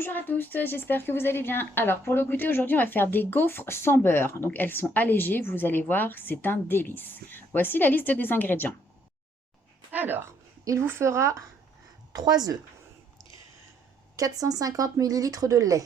Bonjour à tous, j'espère que vous allez bien. Alors pour le goûter aujourd'hui, on va faire des gaufres sans beurre. Donc elles sont allégées, vous allez voir, c'est un délice. Voici la liste des ingrédients. Alors, il vous fera 3 œufs, 450 ml de lait,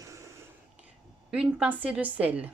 une pincée de sel,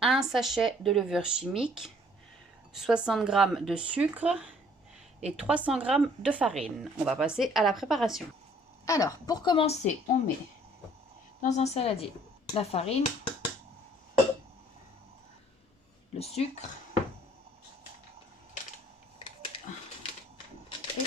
un sachet de levure chimique, 60 g de sucre et 300 g de farine. On va passer à la préparation. Alors, pour commencer, on met dans un saladier la farine, le sucre et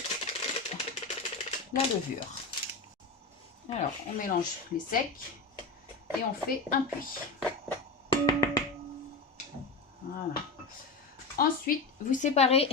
la levure. Alors, on mélange les secs et on fait un puits. Voilà. Ensuite, vous séparez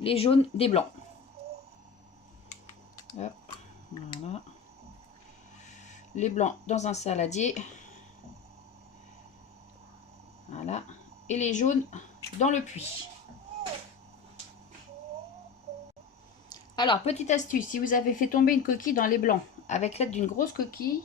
les jaunes des blancs. Hop, voilà. Les blancs dans un saladier. Voilà. Et les jaunes dans le puits. Alors, petite astuce, si vous avez fait tomber une coquille dans les blancs, avec l'aide d'une grosse coquille,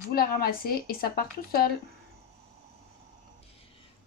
vous la ramassez et ça part tout seul.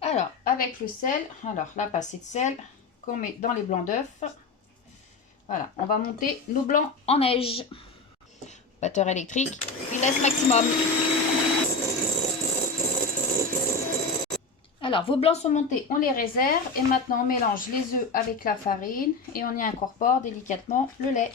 Alors, avec le sel, alors la pincée de sel qu'on met dans les blancs d'œufs. Voilà, on va monter nos blancs en neige. Batteur électrique, vitesse maximum. Alors, vos blancs sont montés, on les réserve. Et maintenant, on mélange les œufs avec la farine et on y incorpore délicatement le lait.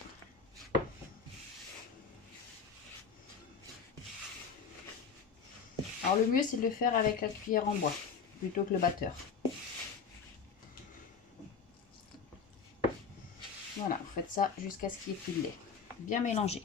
Alors, le mieux, c'est de le faire avec la cuillère en bois plutôt que le batteur. Voilà, vous faites ça jusqu'à ce qu'il n'y ait plus de lait. Bien mélanger.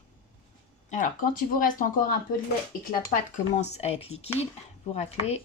Alors, quand il vous reste encore un peu de lait et que la pâte commence à être liquide, vous raclez.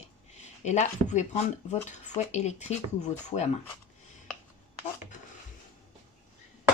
Et là, vous pouvez prendre votre fouet électrique ou votre fouet à main. Hop. Et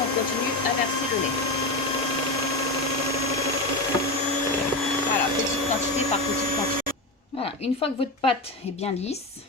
on continue à verser le lait. Voilà, petite quantité par petite quantité. Voilà, une fois que votre pâte est bien lisse,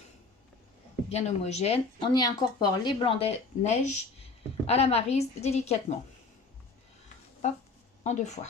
bien homogène, on y incorpore les blancs de neige à la maryse délicatement. Hop, en 2 fois.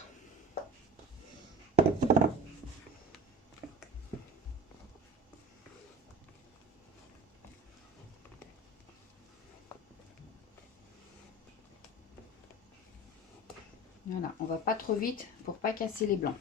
Voilà, on va pas trop vite pour pas casser les blancs.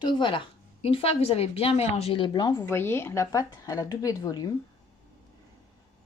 Donc voilà, une fois que vous avez bien mélangé les blancs, vous voyez la pâte elle a doublé de volume.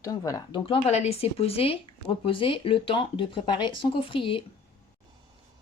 Donc voilà, donc là on va la laisser reposer le temps de préparer son gaufrier.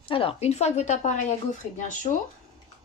Alors une fois que votre appareil à gaufre est bien chaud,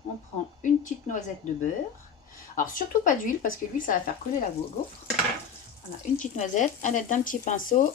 on prend une petite noisette de beurre. Alors surtout pas d'huile parce que l'huile ça va faire coller la gaufre. Voilà, une petite noisette à l'aide d'un petit pinceau.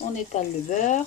On étale le beurre.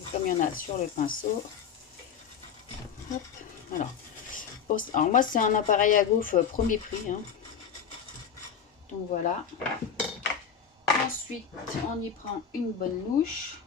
Et comme il y en a sur le pinceau. Hop, alors moi c'est un appareil à gaufre premier prix. Hein. Donc voilà. Ensuite on y prend une bonne louche.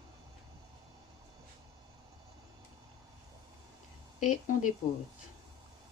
Et on dépose.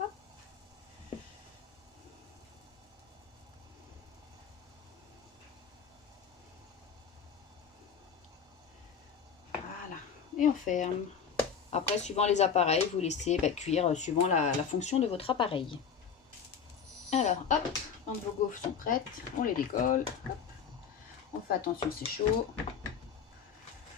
Hop. Voilà. Et on ferme. Après, suivant les appareils, vous laissez cuire suivant la fonction de votre appareil. Alors, hop, quand vos gaufres sont prêtes, on les décolle. Hop. On fait attention, c'est chaud.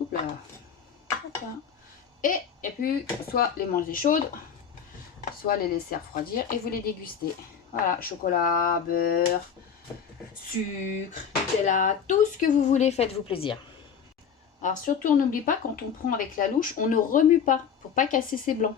Hop là. Hop là. Et puis, soit les manger chaudes, soit les laisser refroidir et vous les dégustez. Voilà, chocolat, beurre, sucre, Nutella, tout ce que vous voulez, faites-vous plaisir. Alors surtout, on n'oublie pas, quand on prend avec la louche, on ne remue pas pour pas casser ses blancs.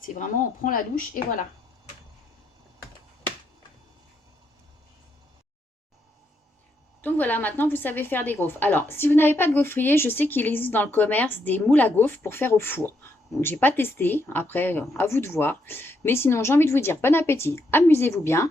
C'est vraiment, on prend la louche et voilà. Donc voilà, maintenant vous savez faire des gaufres. Alors, si vous n'avez pas de gaufrier, je sais qu'il existe dans le commerce des moules à gaufres pour faire au four. Donc j'ai pas testé, après à vous de voir. Mais sinon, j'ai envie de vous dire bon appétit, amusez-vous bien.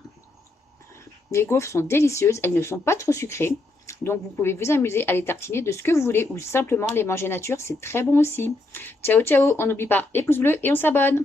Les gaufres sont délicieuses, elles ne sont pas trop sucrées. Donc, vous pouvez vous amuser à les tartiner de ce que vous voulez ou simplement les manger nature. C'est très bon aussi. Ciao, ciao. On n'oublie pas les pouces bleus et on s'abonne.